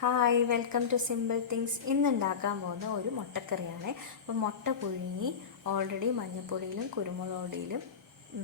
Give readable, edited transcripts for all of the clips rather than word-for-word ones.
Hi, welcome to simple things. ഇന്ന് ഉണ്ടാക്കാൻ പോകുന്ന ഒരു മുട്ടക്കറിയാണ്. അപ്പോൾ മുട്ട പുഴുങ്ങി ഓൾറെഡി മഞ്ഞൾപ്പൊടിയിലും കുരുമുളക് പൊടിയിലും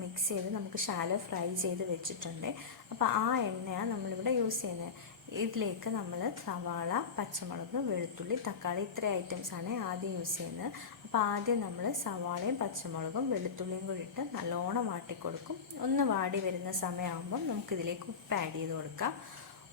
മിക്സ് ചെയ്ത് നമുക്ക് ശാലോ ഫ്രൈ ചെയ്ത് വെച്ചിട്ടുണ്ട്. അപ്പോൾ ആ എണ്ണയാണ് നമ്മളിവിടെ യൂസ് ചെയ്യുന്നത്. ഇതിലേക്ക് നമ്മൾ സവാള, പച്ചമുളക്, വെളുത്തുള്ളി, തക്കാളി ഇത്ര ഐറ്റംസാണ് ആദ്യം യൂസ് ചെയ്യുന്നത്. അപ്പോൾ ആദ്യം നമ്മൾ സവാളയും പച്ചമുളകും വെളുത്തുള്ളിയും കൂടി ഇട്ട് നല്ലോണം വാട്ടിക്കൊടുക്കും. ഒന്ന് വാടി വരുന്ന സമയമാകുമ്പം നമുക്കിതിലേക്ക് ഉപ്പ് ആഡ് ചെയ്ത് കൊടുക്കാം.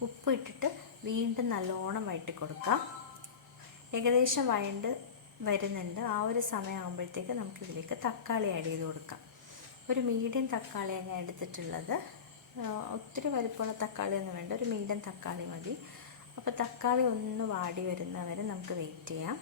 ഉപ്പ് ഇട്ടിട്ട് വീണ്ടും നല്ലോണം വഴറ്റി കൊടുക്കാം. ഏകദേശം വഴണ്ട് വരുന്നുണ്ട്. ആ ഒരു സമയമാകുമ്പോഴത്തേക്ക് നമുക്കിതിലേക്ക് തക്കാളി ആഡ് ചെയ്ത് കൊടുക്കാം. ഒരു മീഡിയം തക്കാളിയാണ് ഞാൻ എടുത്തിട്ടുള്ളത്. ഒത്തിരി വലിപ്പമുള്ള തക്കാളിയൊന്നും വേണ്ട, ഒരു മീഡിയം തക്കാളി മതി. അപ്പോൾ തക്കാളി ഒന്ന് വാടി വരുന്നവരെ നമുക്ക് വെയിറ്റ് ചെയ്യാം.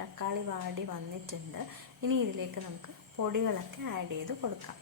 തക്കാളി വാടി വന്നിട്ടുണ്ട്. ഇനി ഇതിലേക്ക് നമുക്ക് പൊടികളൊക്കെ ആഡ് ചെയ്ത് കൊടുക്കാം.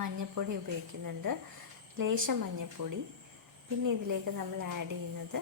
മഞ്ഞൾപ്പൊടി ഉപയോഗിക്കുന്നുണ്ട്, ലേശം മഞ്ഞൾപ്പൊടി. പിന്നെ ഇതിലേക്ക് നമ്മൾ ആഡ് ചെയ്യുന്നത്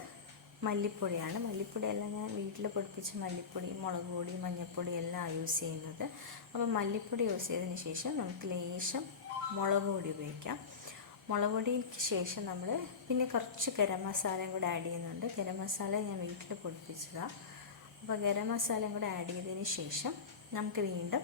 മല്ലിപ്പൊടിയാണ്. മല്ലിപ്പൊടിയെല്ലാം ഞാൻ വീട്ടിൽ പൊടിപ്പിച്ച മല്ലിപ്പൊടി, മുളക് പൊടി, മഞ്ഞൾപ്പൊടി എല്ലാം യൂസ് ചെയ്യുന്നത്. അപ്പോൾ മല്ലിപ്പൊടി യൂസ് ചെയ്തതിന് ശേഷം നമുക്ക് ലേശം മുളക് പൊടി ഉപയോഗിക്കാം. മുളക് പൊടിക്ക് ശേഷം നമ്മൾ പിന്നെ കുറച്ച് ഗരം മസാലയും കൂടെ ആഡ് ചെയ്യുന്നുണ്ട്. ഗരം മസാല ഞാൻ വീട്ടിൽ പൊടിപ്പിച്ചതാണ്. അപ്പോൾ ഗരം മസാലയും കൂടെ ആഡ് ചെയ്തതിന് ശേഷം നമുക്ക് വീണ്ടും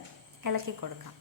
ഇളക്കി കൊടുക്കാം.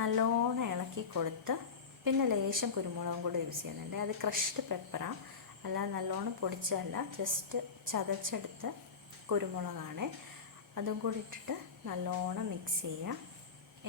നല്ലോണം ഇളക്കി കൊടുത്ത് പിന്നെ ലേശം കുരുമുളകും കൂടെ യൂസ് ചെയ്യുന്നുണ്ട്. അത് ക്രഷ്ഡ് പെപ്പറാണ്, അല്ല നല്ലോണം പൊടിച്ചതല്ല, ജസ്റ്റ് ചതച്ചെടുത്ത് കുരുമുളകാണ്. അതും കൂടി ഇട്ടിട്ട് നല്ലോണം മിക്സ് ചെയ്യുക.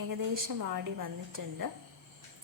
ഏകദേശം വാടി വന്നിട്ടുണ്ട്.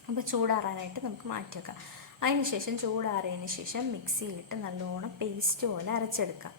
അപ്പോൾ ചൂടാറാനായിട്ട് നമുക്ക് മാറ്റി വെക്കാം. അതിനുശേഷം ചൂടാറിയതിന് ശേഷം മിക്സിയിലിട്ട് നല്ലോണം പേസ്റ്റ് പോലെ അരച്ചെടുക്കാം.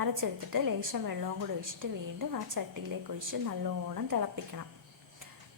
അരച്ചെടുത്തിട്ട് ലേശം വെള്ളവും കൂടി ഒഴിച്ചിട്ട് വീണ്ടും ആ ചട്ടിയിലേക്ക് ഒഴിച്ച് നല്ലോണം തിളപ്പിക്കണം.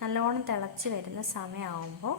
നല്ലോണം തിളച്ച് വരുന്ന സമയമാകുമ്പോൾ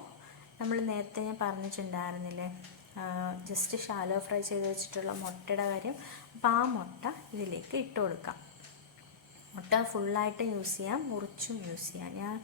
നമ്മൾ നേരത്തെ ഞാൻ പറഞ്ഞിട്ടുണ്ടായിരുന്നില്ലേ, ജസ്റ്റ് ഷാലോ ഫ്രൈ ചെയ്ത് വെച്ചിട്ടുള്ള മുട്ടയുടെ കാര്യം. അപ്പോൾ ആ മുട്ട ഇതിലേക്ക് ഇട്ട് കൊടുക്കാം. മുട്ട ഫുള്ളായിട്ട് യൂസ് ചെയ്യാം, മുറിച്ചും യൂസ് ചെയ്യാം. ഞാൻ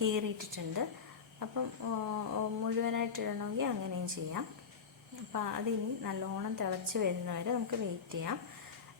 കീറിയിട്ടിട്ടുണ്ട്. അപ്പം മുഴുവനായിട്ട് ഇടണമെങ്കിൽ അങ്ങനെയും ചെയ്യാം. അപ്പോൾ അതിനി നല്ലോണം തിളച്ച് വരുന്നവരെ നമുക്ക് വെയിറ്റ് ചെയ്യാം.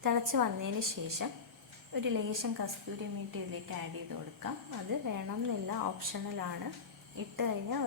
തിളച്ച് വന്നതിന് ശേഷം ഒരു ലേശം കസ്തൂരി മീറ്റ് ഇതിലേക്ക് ആഡ് ചെയ്ത് കൊടുക്കാം. അത് വേണമെന്നില്ല, ഓപ്ഷണലാണ്. ഇട്ട് കഴിഞ്ഞാൽ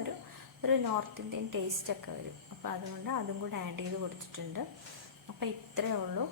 ഒരു നോർത്ത് ഇന്ത്യൻ ടേസ്റ്റൊക്കെ വരും. അപ്പോൾ അതുകൊണ്ട് അതും കൂടെ ആഡ് ചെയ്ത് കൊടുത്തിട്ടുണ്ട്. അപ്പോൾ ഇത്രയേ ഉള്ളൂ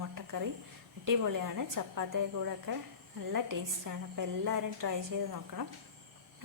മുട്ടക്കറി. അടിപൊളിയാണ്. ചപ്പാത്തിയുടെ കൂടെയൊക്കെ നല്ല ടേസ്റ്റാണ്. അപ്പോൾ എല്ലാവരും ട്രൈ ചെയ്ത് നോക്കണം.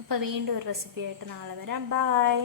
അപ്പോൾ വീണ്ടും ഒരു റെസിപ്പിയായിട്ട് നാളെ വരാം. ബൈ.